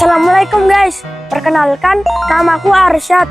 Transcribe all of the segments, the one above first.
Assalamualaikum guys, perkenalkan namaku Arsyad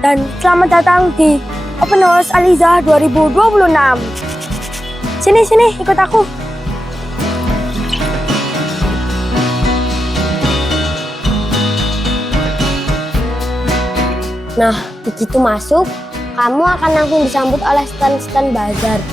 dan selamat datang di Open House Al-Izzah 2026. Sini ikut aku. Nah, begitu masuk, kamu akan langsung disambut oleh stand-stand bazar.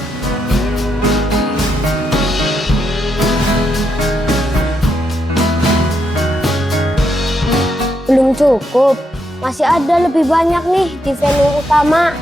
Belum cukup, masih ada lebih banyak nih di venue utama.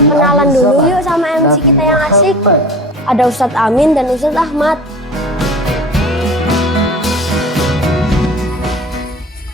Kenalan dulu yuk sama MC kita yang asik. Ada Ustadz Amin dan Ustadz Ahmad.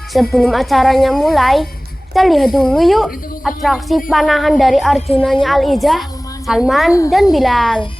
Sebelum acaranya mulai, kita lihat dulu yuk atraksi panahan dari Arjunanya Al-Izzah, Salman dan Bilal.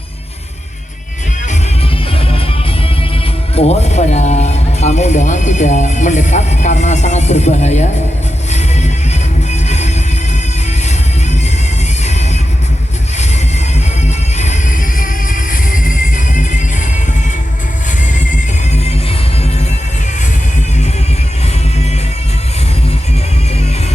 Mohon pada tamu undangan tidak mendekat karena sangat berbahaya.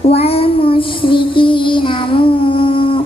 wal musyrikina munfaqina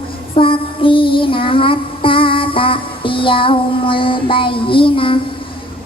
hatta ta'tiyahumul bayyinah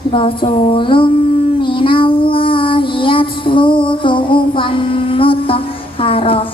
rasulun minallahi yatlu suhufan mutahharah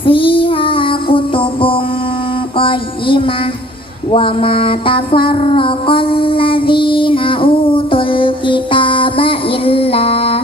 fiha kutubun qayyimah wa ma tafarraqal ladzina utul kitaba illa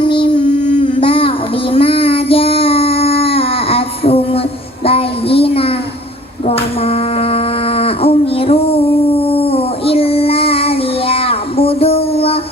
min ba'di ma ja'atuhumul bayyinah wa ma umiru illa liya'budullaha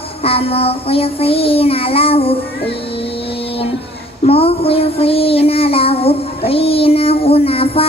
mukhlishina lahuddin hunafa'a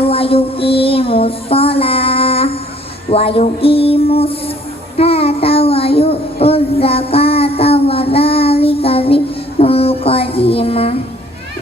wa yuqimus shalah wa yuqimus salata wa yu'tuz zakata wa dzalika dinul qayyimah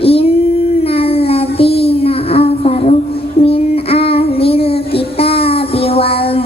innal ladzina kafaru min ahlil kitabi wal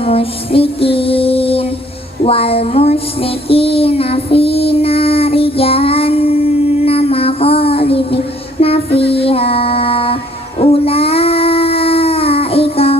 musyrikina fi nari jahannam khalidina fiha ulaika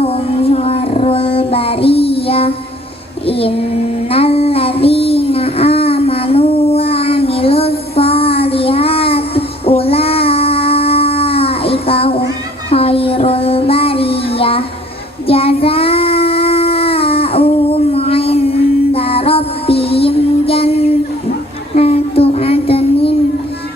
hum syarrul bariyah innal ladzina amanu wa amilus shalihati ulaika hum khairul bariyah jazaa'uhum 'inda rabbihim jannatu 'adnin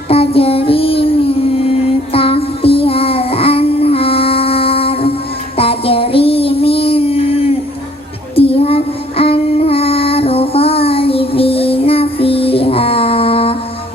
tajri min tahtihal anhar khalidina fiha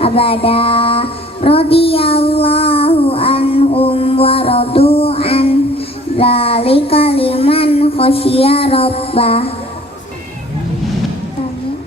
abada radhiyallahu anhum wa radu an dzalika liman khasyiya rabbah.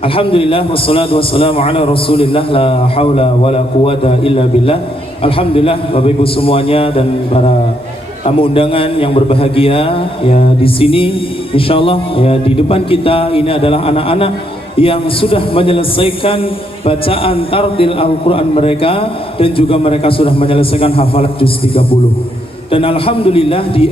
Alhamdulillah wassalatu wassalamu ala Rasulillah la haula wala quwata illa billah. Alhamdulillah Bapak Ibu semuanya dan para tamu undangan yang berbahagia ya di sini insyaallah ya di depan kita ini adalah anak-anak yang sudah menyelesaikan bacaan tartil Al-Qur'an mereka dan juga mereka sudah menyelesaikan hafalan juz 30. Dan alhamdulillah di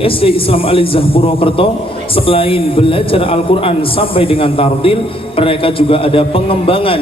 SD Islam Al-Izzah Purwokerto selain belajar Al-Qur'an sampai dengan tartil, mereka juga ada pengembangan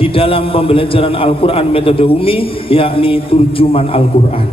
di dalam pembelajaran Al-Qur'an metode Umi yakni turjuman Al-Qur'an.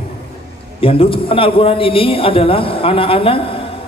Yang turjuman Al-Qur'an ini adalah anak-anak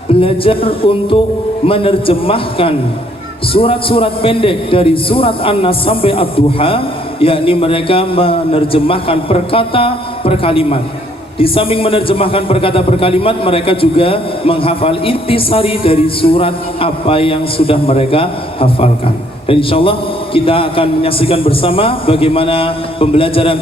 belajar untuk menerjemahkan surat-surat pendek dari surat An-Nas sampai Ad-Duha, yakni mereka menerjemahkan perkata per kalimat. Di samping menerjemahkan perkata per kalimat, mereka juga menghafal intisari dari surat apa yang sudah mereka hafalkan. Dan insyaallah kita akan menyaksikan bersama bagaimana pembelajaran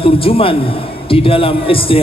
turjuman di dalam SD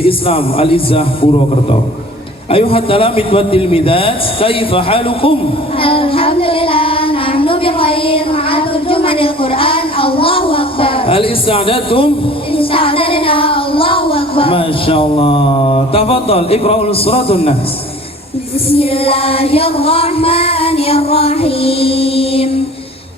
Islam Al-Izzah Purwokerto. Ayuhat talamid wa tilmidat, kaifa halukum? Alhamdulillah, nahnu bi khair ma'a turjumanil Qur'an. Allahu akbar. Hal ista'dadtum? Ista'dadna. Allahu akbar. Masyaallah. Tafadhal iqra'ul suratun Nas. Bismillahirrahmanirrahim.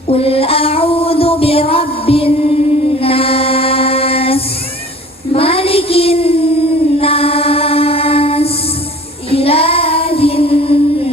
Qul a'udzu birabbin nas, malikin nas, ilahin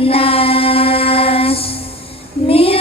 nas, min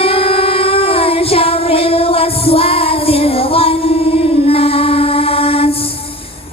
syarril waswasil khannas,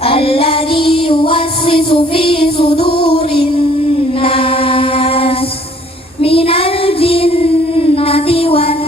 alladzi yuwaswisu fi sudurin nas, minal jinnati wan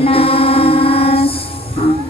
nas.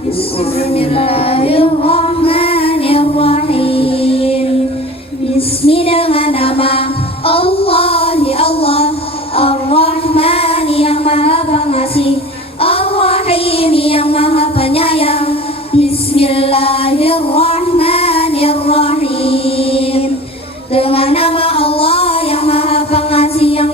Bismillahirrahmanirrahim. Bismi dengan nama Allah, ya Allah, Ar-Rahman yang Maha Pengasih, Ar-Rahim yang Maha Penyayang. Bismillahirrahmanirrahim. Dengan nama Allah yang Maha Pengasih, yang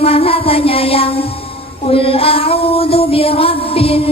Maha Penyayang. Qul a'udzu birabbin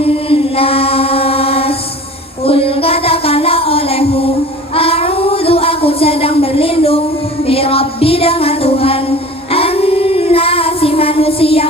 nas. Qul katakanlah olehmu, a'udzu aku sedang berlindung, birabbi dengan Tuhan, an-nasi manusia.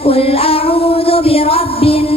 Qul a'udzu birabbin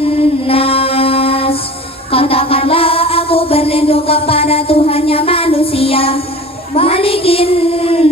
nas. Katakanlah aku berlindung kepada Tuhannya manusia. Malikin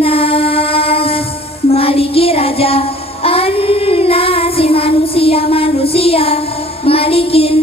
nas, maliki raja, an-nasi manusia, malikin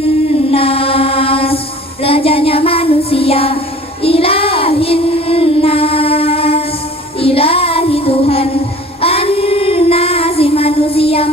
nas, rajanya manusia, ilahin nas, ilahi Tuhan, an-nasi manusia,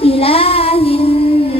ilahin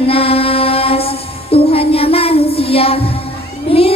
nas, Tuhannya manusia. Min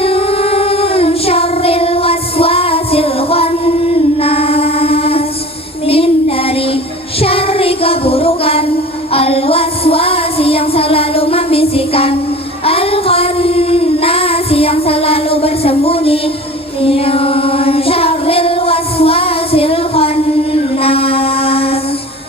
syarril waswasil khannas, min dari syarri keburukan, al-waswasi yang selalu membisikkan, al-khannas yang selalu bersembunyi. Min syarril waswasil khannas,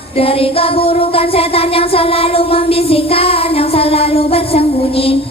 dari keburukan setan yang selalu membisikkan, yang selalu bersembunyi.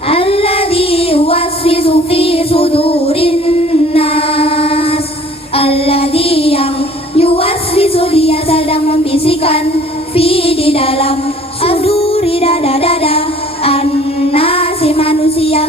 Alladzi yuwaswisu fi sudurin nas, alladzi yang yuwaswisu dia sedang membisikkan, fi di dalam, suduri dada-dada, an-nasi manusia,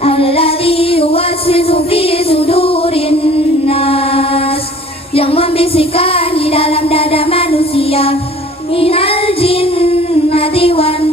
alladzi yuwaswisu fi sudurin nas, yang membisikkan di dalam dada manusia. Minal jinnati wan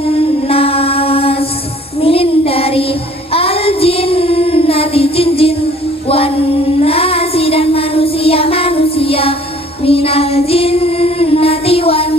nas, min dari al jinnati jin-jin, wan nasi dan manusia, minal jinnati wan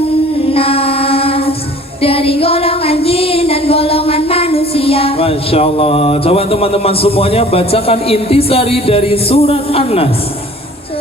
nas, dari golongan jin dan golongan manusia. Masya Allah. Coba teman-teman semuanya bacakan intisari dari surat An-Nas.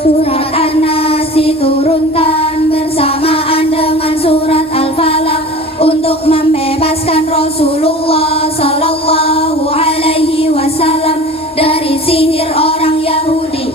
Surat An-Nas diturunkan bersamaan dengan surat Al-Falaq untuk membebaskan Rasulullah Sallallahu Alaihi Wasallam dari sihir orang Yahudi.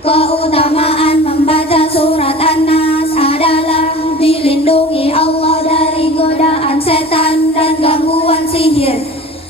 Keutamaan membaca surat An-Nas adalah dilindungi Allah dari godaan setan dan gangguan sihir.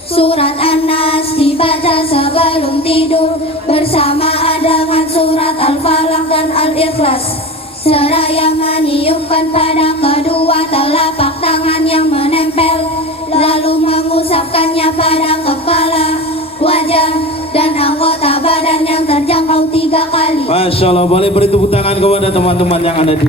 Surat An-Nas dibaca sebelum tidur bersamaan dengan surat Al-Falaq dan Al-Ikhlas, seraya meniupkan pada kedua telapak tangan yang menempel, lalu mengusapkannya pada kepala, wajah, dan anggota badan yang terjangkau 3 kali. Masya Allah, boleh beri tepuk tangan kepada teman-teman yang ada di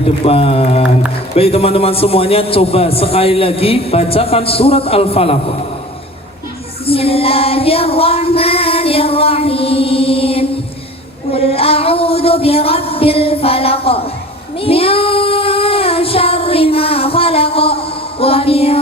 depan. Baik teman-teman semuanya, coba sekali lagi bacakan surat Al-Falaq. Bismillahirrahmanirrahim. Qul a'udzu birabbil falaq, min syarri ma khalaq, wa min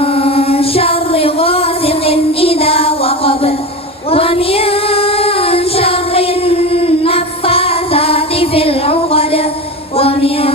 syarri ghasiqin idza waqab, wa min syarrin naffatsati fil 'uqad, wa min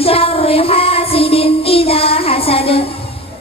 syarri hasidin idza hasad.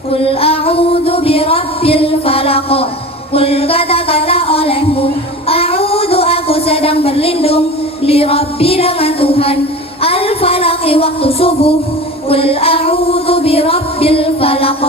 Qul a'udzu birabbil falaq. Qul katakanlah olehmu, a'udzu aku sedang berlindung, li Rabbi dengan Tuhan, al-falaqi waktu subuh. Qul a'udzu bi rabbil falaq.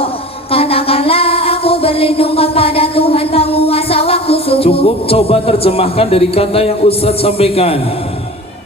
Katakanlah aku berlindung kepada Tuhan penguasa waktu subuh. Cukup, coba terjemahkan dari kata yang Ustadz sampaikan.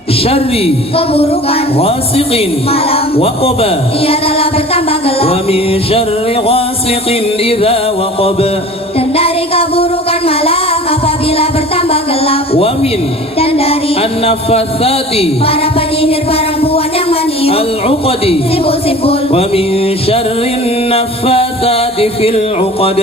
Syarri keburukan, ghasiqin malam, waqaba, ia telah bertambah gelap, wa min syarri ghasiqin idza waqaba, dan dari keburukan malam apabila bertambah gelap, wa min dan dari an-naffatsati para penyihir perempuan yang meniup al-uqadi, simpul-simpul, wa min syarri naffatsati fil 'uqad,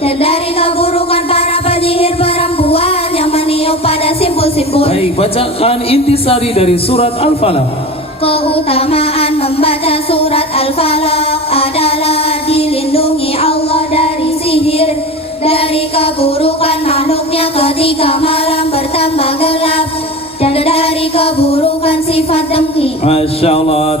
dan dari keburukan para penyihir perempuan yang meniup pada simpul-simpul. Baik, bacakan intisari dari surat Al-Falaq. Keutamaan membaca surat Al-Falaq adalah dilindungi Allah dari sihir, dari keburukan makhluknya ketika malam bertambah gelap, dan dari keburukan sifat dengki. Masya Allah.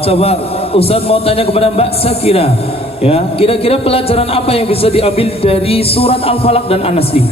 Coba Ustadz mau tanya kepada Mbak Sakira, ya, kira-kira pelajaran apa yang bisa diambil dari surat Al-Falaq dan An-Nas ini?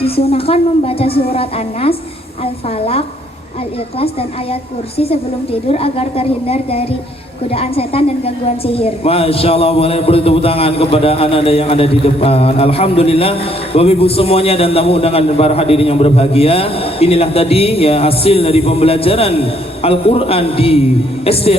Disunahkan membaca surat An-Nas, Al-Falaq, Al-Ikhlas, dan ayat kursi sebelum tidur agar terhindar dari godaan setan dan gangguan sihir. Masya Allah, boleh beri tepuk tangan kepada anak-anak yang ada di depan. Alhamdulillah, Bapak Ibu semuanya dan tamu undangan dan para hadirin yang berbahagia. Inilah tadi ya hasil dari pembelajaran Al-Quran di SD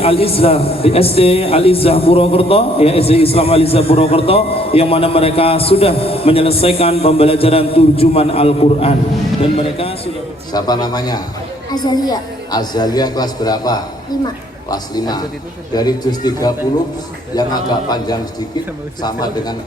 Al-Izzah Purwokerto, ya SD Islam Al-Izzah Purwokerto, yang mana mereka sudah menyelesaikan pembelajaran terjemahan Al-Quran dan mereka sudah. Siapa namanya? Azalia Azalia kelas berapa? 5. Kelas 5. Dari juz 30 yang agak panjang sedikit sama dengan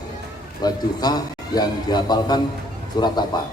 Waduha yang dihafalkan surat apa?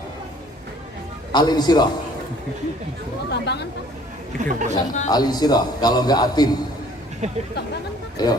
Al-Insyirah. Ya, Al-Insyirah. Kalau enggak Atin. Ayo.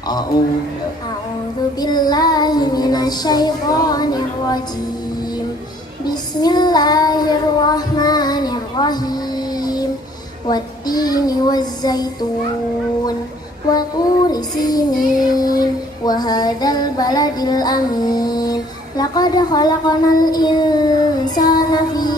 A'udzu billahi minasyaitonir rajim. Bismillahirrahmanirrahim. Wattini wazzaitun wa turi sinin wa hadzal baladil amin. Laqad khalaqnal insana fi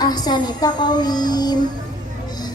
ahsani taqwim.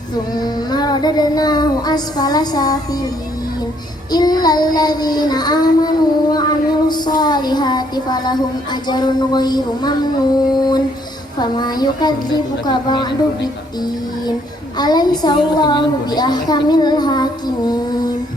Tsumma radadnahu asfala safilin. Illal ladzina amanu wa 'amilus solihati falahum ajrun ghairu mamnun. Fama yukadzibuka ba'du biddin. Alaysa Allahu biahkamil hakimin.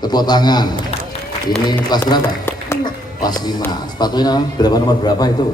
Tepuk tangan. Ini kelas berapa? 5. Kelas 5. Sepatunya berapa, nomor berapa itu?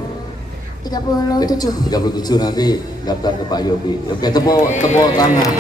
37. 37 nanti daftar ke Pak Yobi. Oke, tepuk tangan.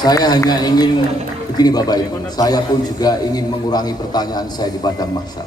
Saya hanya ingin begini Bapak Ibu, saya pun juga ingin mengurangi pertanyaan saya di padang mahsyar.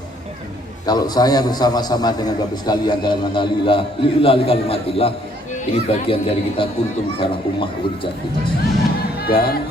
Kalau saya bersama-sama dengan Bapak sekalian dalam mengalillah kalimatillah, ini bagian dari kita kuntum khairat ummah urijat kita. Dan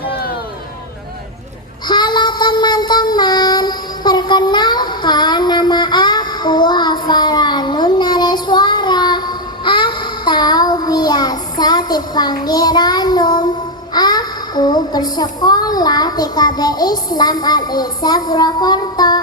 Halo teman-teman, perkenalkan nama aku Hafalanun Nareswara atau biasa dipanggil Ranum. Aku bersekolah di KB Islam Al-Izzah Purwokerto.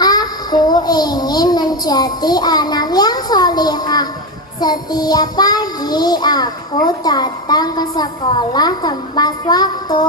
Aku ingin menjadi anak yang solihah. Setiap pagi aku datang ke sekolah tepat waktu.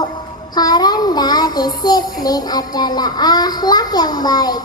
Karena disiplin adalah akhlak yang baik.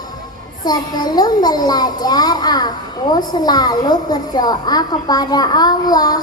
Sebelum belajar, aku selalu berdoa kepada Allah.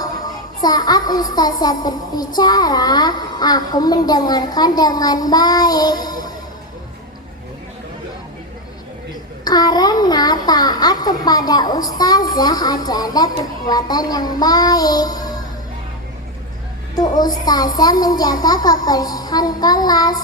Saat ustazah berbicara, aku mendengarkan dengan baik. Karena taat kepada ustazah adalah perbuatan yang baik. Ustazah menjaga kebersihan kelas,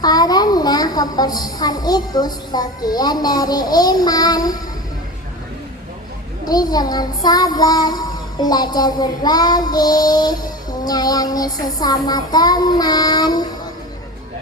karena kebersihan itu sebagian dari iman. Jadi dengan sabar, belajar berbagi, menyayangi sesama teman.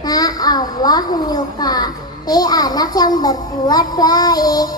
Nah, Allah menyukai anak yang berbuat baik.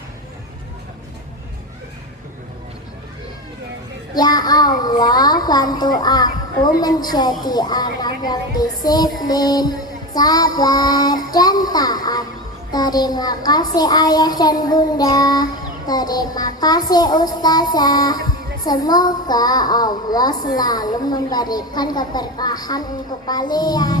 Ya Allah, bantu aku menjadi anak yang disiplin, sabar, dan taat. Terima kasih ayah dan bunda. Terima kasih ustazah. Semoga Allah selalu memberikan keberkahan untuk kalian.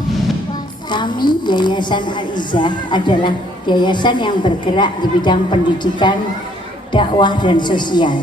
Kami Yayasan Al-Izzah adalah yayasan yang bergerak di bidang pendidikan, dakwah, dan sosial.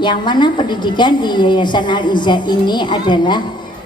Yang mana pendidikan di Yayasan Al-Izzah ini adalah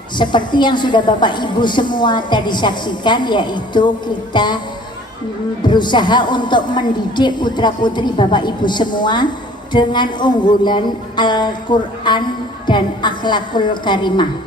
seperti yang sudah Bapak Ibu semua tadi saksikan, yaitu kita berusaha untuk mendidik putra-putri Bapak Ibu semua dengan unggulan Al-Quran dan akhlakul karimah.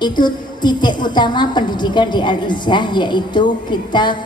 Itu titik utama pendidikan di Al-Izzah, yaitu kita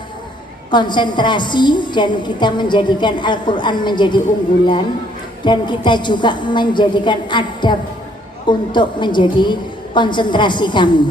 konsentrasi dan kita menjadikan Al-Quran menjadi unggulan, dan kita juga menjadikan adab untuk menjadi konsentrasi kami.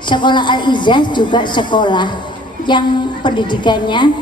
Sekolah Al-Izzah juga sekolah yang pendidikannya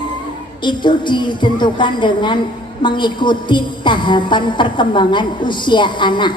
itu ditentukan dengan mengikuti tahapan perkembangan usia anak,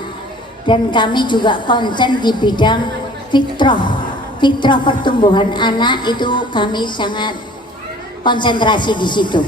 dan kami juga konsen di bidang fitrah pertumbuhan anak. Itu kami sangat konsentrasi di situ,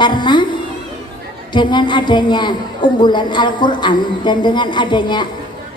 karena dengan adanya unggulan Al-Quran dan dengan adanya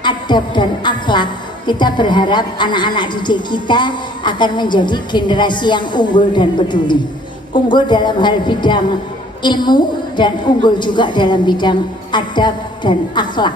adab dan akhlak, kita berharap anak-anak didik kita akan menjadi generasi yang unggul dan peduli. Unggul dalam hal bidang ilmu dan unggul juga dalam bidang adab dan akhlak.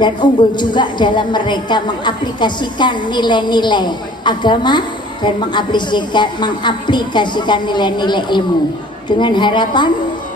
Dan unggul juga dalam mereka mengaplikasikan nilai-nilai agama dan mengaplikasikan nilai-nilai ilmu. Dengan harapan,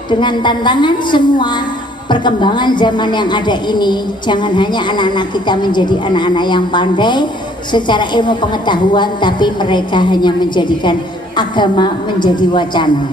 dengan tantangan semua perkembangan zaman yang ada ini, jangan hanya anak-anak kita menjadi anak-anak yang pandai secara ilmu pengetahuan, tapi mereka hanya menjadikan agama menjadi wacana.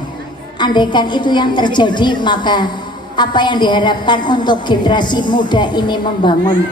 Andaikan itu yang terjadi, maka apa yang diharapkan untuk generasi muda ini membangun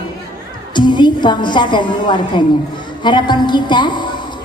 diri bangsa dan keluarganya. Harapan kita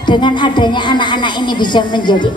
dengan adanya anak-anak ini bisa menjadi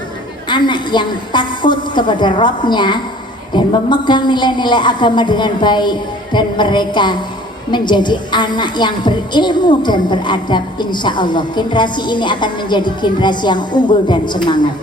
anak yang takut kepada Rabb-nya dan memegang nilai-nilai agama dengan baik, dan mereka menjadi anak yang berilmu dan beradab. Insya Allah generasi ini akan menjadi generasi yang unggul dan semangat.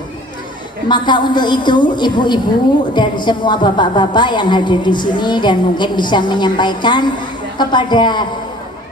Maka untuk itu ibu-ibu dan semua bapak-bapak yang hadir di sini dan mungkin bisa menyampaikan kepada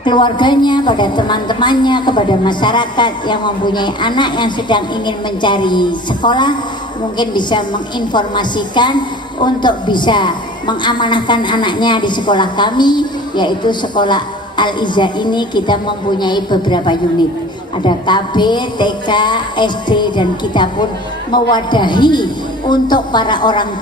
keluarganya, pada teman-temannya, kepada masyarakat yang mempunyai anak yang sedang ingin mencari sekolah, mungkin bisa menginformasikan untuk bisa mengamanahkan anaknya di sekolah kami, yaitu sekolah Al-Izzah ini. Kita mempunyai beberapa unit, ada KB, TK, SD, dan kita pun mewadahi untuk para orang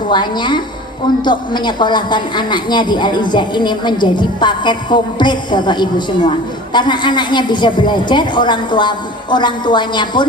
tuanya untuk menyekolahkan anaknya di Al-Izzah ini menjadi paket komplit Bapak Ibu semua. Karena anaknya bisa belajar, orang tuanya pun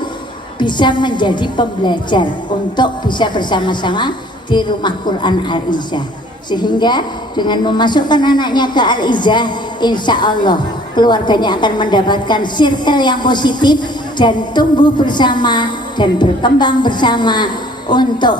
bisa menjadi pembelajar untuk bisa bersama-sama di rumah Quran Al-Izzah. Sehingga dengan memasukkan anaknya ke Al-Izzah, insya Allah keluarganya akan mendapatkan circle yang positif dan tumbuh bersama dan berkembang bersama untuk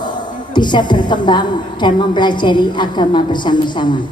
bisa berkembang dan mempelajari agama bersama-sama.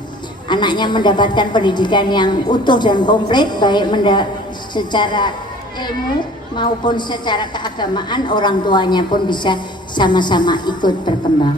Anaknya mendapatkan pendidikan yang utuh dan komplit, baik secara ilmu maupun secara keagamaan. Orang tuanya pun bisa sama-sama ikut berkembang.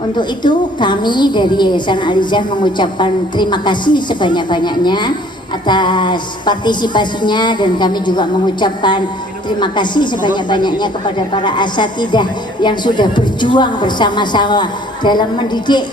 Untuk itu kami dari Yayasan Al-Izzah mengucapkan terima kasih sebanyak-banyaknya atas partisipasinya, dan kami juga mengucapkan terima kasih sebanyak-banyaknya kepada para asatidzah yang sudah berjuang bersama-sama dalam mendidik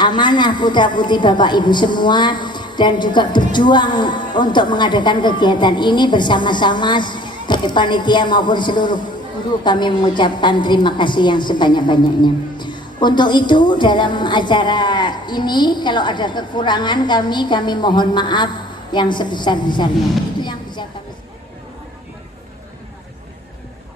amanah putra-putri Bapak Ibu semua, dan juga berjuang untuk mengadakan kegiatan ini bersama-sama dari panitia maupun seluruh guru. Kami mengucapkan terima kasih yang sebanyak-banyaknya. Untuk itu dalam acara ini kalau ada kekurangan kami mohon maaf yang sebesar-besarnya. Itu yang bisa kami.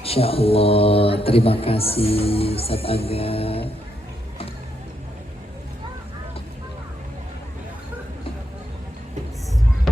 Insya Allah, terima kasih Ustaz Angga.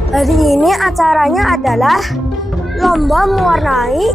Hari ini acaranya adalah lomba mewarnai.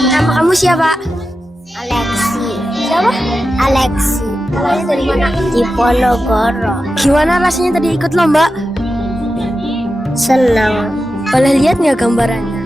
Nama kamu siapa? Alexi. Siapa? Alexi. Namanya dari mana? Di Ponorogo. Gimana rasanya tadi ikut lomba? Senang. Boleh lihat nggak gambarannya?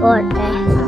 Boleh.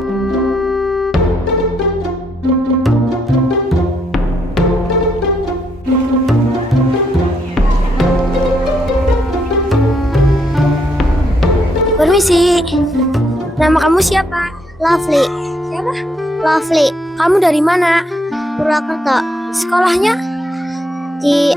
Permisi. Nama kamu siapa? Lovely. Siapa? Lovely. Kamu dari mana? Purwokerto. Sekolahnya? Di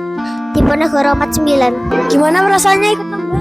Ponorogo 49. Gimana perasaannya ikut lomba?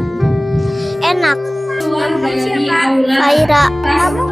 Enak. Siapa? Faira. Kamu?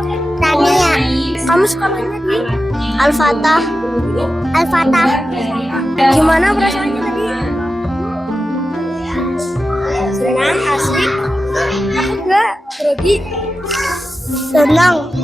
Tania. Kamu sekolahnya di? Al-Fatah. Al-Fatah. Gimana perasaannya tadi? Senang, asik. Takut nggak? Grogi? Senang.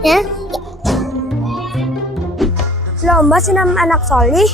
Ya? Lomba senam anak solih.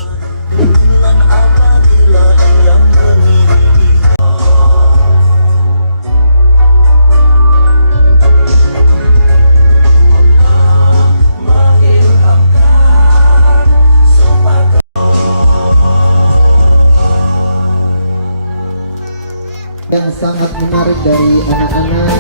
yang sangat menarik dari anak-anak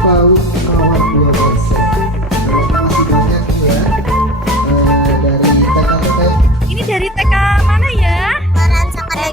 paru tawar 2%. Terima kasih banyak ya dari TK-TK. Ini dari TK mana ya?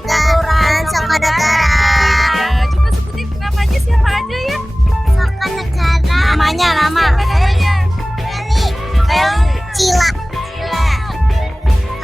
Kelurahan Sokonegara. Ya, coba sebutin namanya siapa aja ya? Sokonegara. Nama. Siapa namanya? Cila.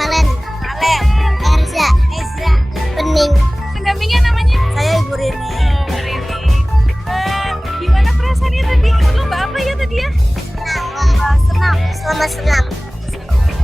Valen. Erza. Bening. Pendampingnya namanya? Saya Ibu Rini. Gimana perasaannya tadi? Ikut lomba apa ya tadi ya? Senang. Selamat senang.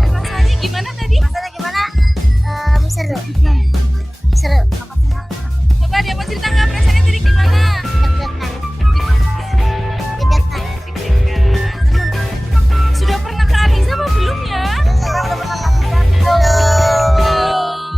Perasaannya gimana tadi? Rasanya gimana? Seru. Seru. Coba dia mau cerita nggak perasaannya tadi gimana? Deg-degan. Sudah pernah ke Aliza apa belum ya?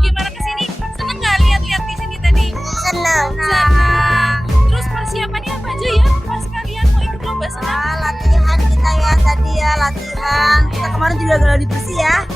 Gimana kesini? Seneng nggak lihat-lihat di sini tadi? Senang. Terus persiapannya apa aja ya? Pas kalian mau ikut lomba senam? Latihan kita ya tadi ya, latihan. Kita kemarin juga gladi bersih ya.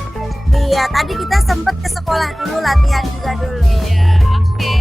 Iya, tadi kita sempat ke sekolah dulu, latihan juga dulu. Iya, oke.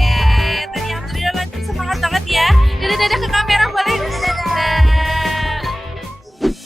Tadi alhamdulillah lanjut, semangat banget ya. Dadah-dadah ke kamera boleh? Dadah.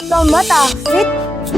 Lomba tahfidz.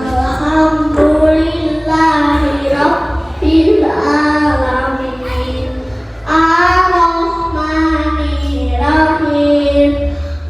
Alhamdulillahirabbil alamin. Ar-Rahmanir-Rahim.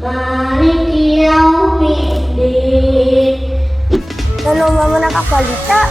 Maliki yaumiddin. Dan lomba menangkap balita.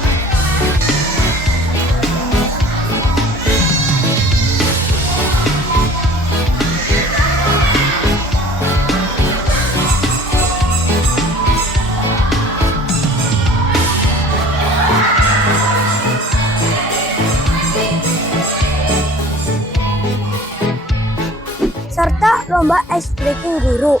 Serta lomba ice breaking guru.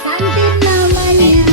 Santi namanya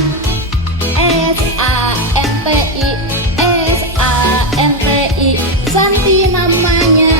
SANTI. Santi namanya,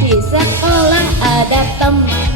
di sekolah ada teman.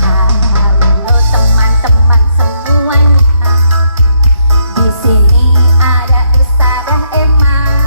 Halo teman-teman semuanya. Di sini ada Ustazah Emma.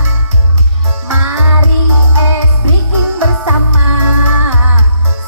Mari es breaking bersama.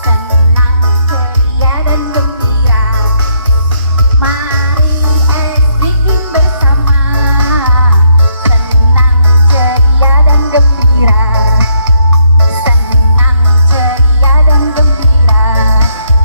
Senang, ceria dan gembira. Mari es breaking bersama. Senang, ceria dan gembira. Senang, ceria dan gembira.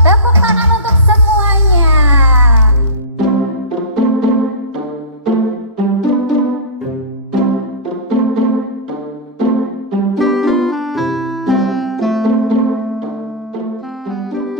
Tepuk tangan untuk semuanya.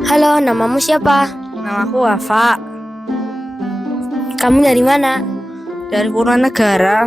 Halo, namamu siapa? Namaku Wafa, Kamu dari mana? dari Purwanegara.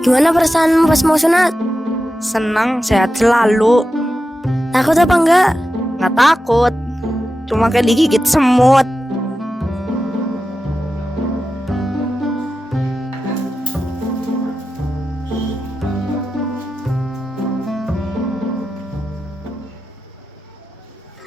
Gimana perasaanmu pas mau sunat? Senang, sehat selalu. Takut apa enggak? Nggak takut, cuma kayak digigit semut.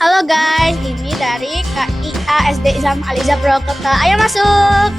Halo guys, ini dari KIA SD Islam Aliza Purwokerto. Ayo masuk.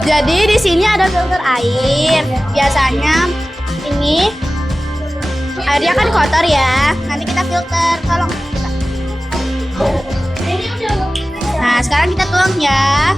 Jadi di sini ada filter air. Biasanya ini airnya kan kotor ya. Nanti kita filter. Tolong kita. Nah, sekarang kita tuang ya.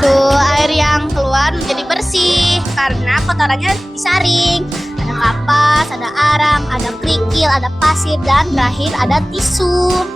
Tuh, air yang keluar menjadi bersih karena kotorannya disaring. Ada kapas, ada arang, ada kerikil, ada pasir, dan terakhir ada tisu.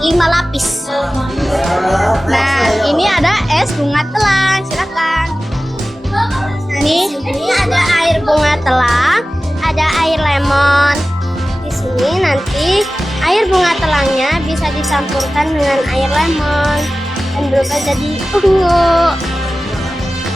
5 lapis. Nah, ini ada es bunga telang. Silakan. Ini ada air bunga telang, ada air lemon. Di sini nanti air bunga telangnya bisa dicampurkan dengan air lemon dan berubah jadi ungu.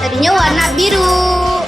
Tadinya warna biru.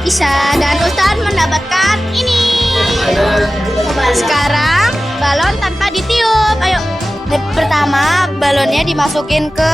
Bisa, dan Ustadz mendapatkan ini. Sekarang balon tanpa ditiup. Ayo. Pertama gulanya dimasukin ke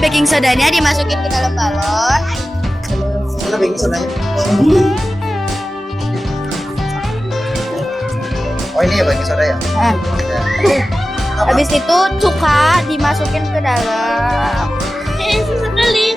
baking sodanya dimasukin ke dalam balon. Mana baking sodanya? Oh ini ya baking soda ya? Nah. Ya. Habis itu cuka dimasukin ke dalam. Sekali.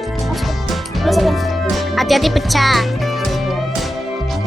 Hati-hati pecah.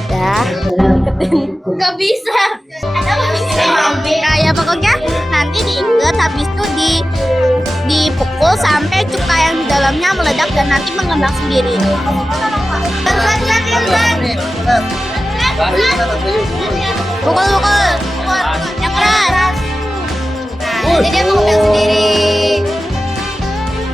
Ya. Gak bisa. Nah, ya pokoknya nanti diikat, habis itu dipukul sampai cuka yang di dalamnya meledak dan nanti mengembang sendiri. Pukul yang keras. Nah, jadi dia mengembang sendiri.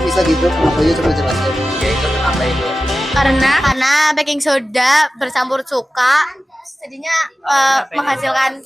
Bisa gitu? Kenapa ya, coba jelaskan. Karena baking soda bercampur cuka, jadinya menghasilkan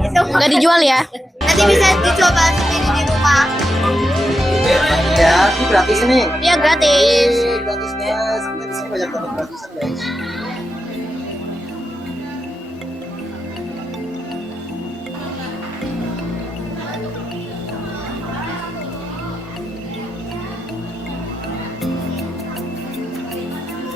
itu nggak dijual ya. Nanti bisa dicoba sendiri di rumah. Ya, ini gratis nih. Iya gratis. Gratis guys. Kita di sini banyak banget gratisan guys.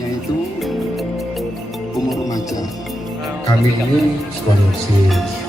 Yaitu umur remaja. Kami ini skoliosis.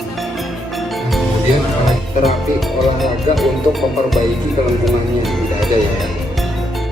Kemudian terapi olahraga untuk memperbaiki kelengkungannya tidak ada ya.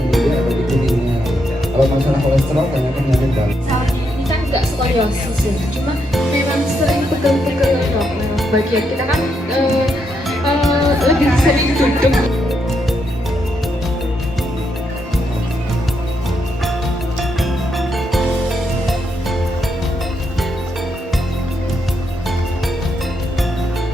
Kemudian ada di kuningnya. Kalau masalah kolesterol karena penyakit dalam. Saat ini kan nggak skoliosis ya, cuma memang sering pegel-pegel dok. Memang bagian kita kan lebih sering duduk.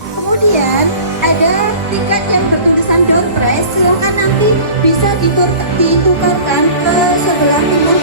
Kemudian ada tiket yang bertulisan door prize, silahkan nanti bisa ditukarkan ke sebelah timur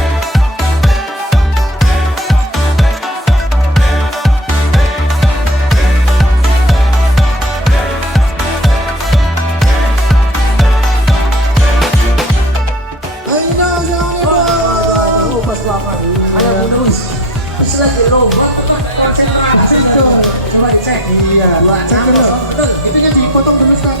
Coba dicek. Iya. Cek dulu. Betul. Itu yang dipotong dulu sekarang.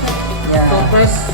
Ya. Kompres.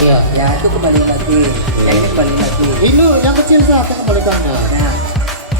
Iya. Ya itu kembali lagi. Ya ini kembali lagi. Ini yang kecil saja kembalikannya. Nah.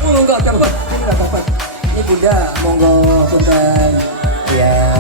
Oh enggak dapat. Ini enggak dapat. Ini Bunda, monggo Punten. Ya.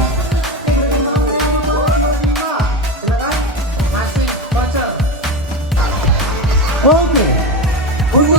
Masih baca. Oke. 206.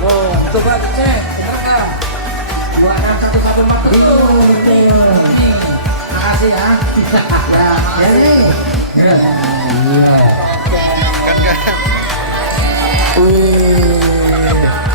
Oh, coba dicek, benar nggak? 2611 market itu. Makasih ya. Ya, ini. Iya.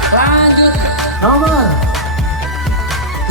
Lanjut. Nomor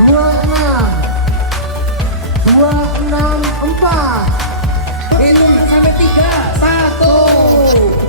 264. Ini sampai 3. 1.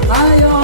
Ayo.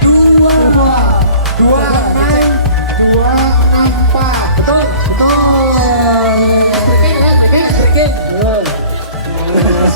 264. Betul. Breaking.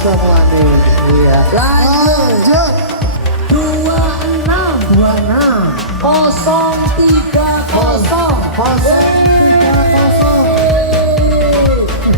Semua nih. Iya. Lanjut. 26. 030.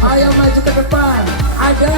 Ayo maju ke depan. Ada.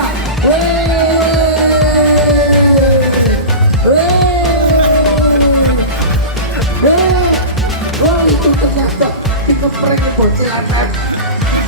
Itu ternyata dikeprek bocil anak.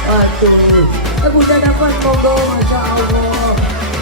Aduh, Bunda dapat monggo, masya Allah.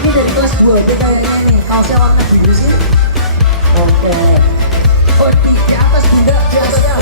Ini dari kelas 2 aja kayaknya nih. Kaosnya warna biru sih. Oke. Oh di atas Bunda, di atasnya.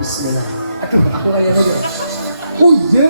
Bismillah. Aduh, aku kayak aja. Oh iya.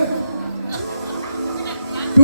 26.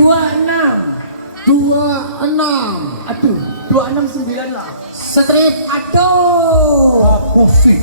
Aduh, 269 lah. Strip, aduh. Covid.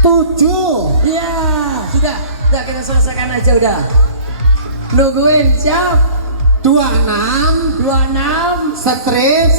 7. Ya, sudah kita selesaikan aja udah. Nungguin siap. 26. Strip.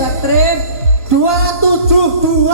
272.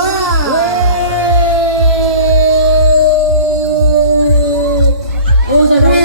Oh, sudah.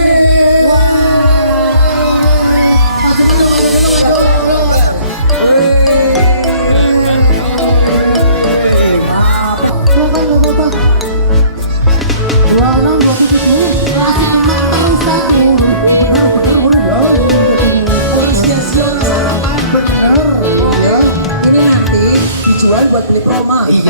Buat beli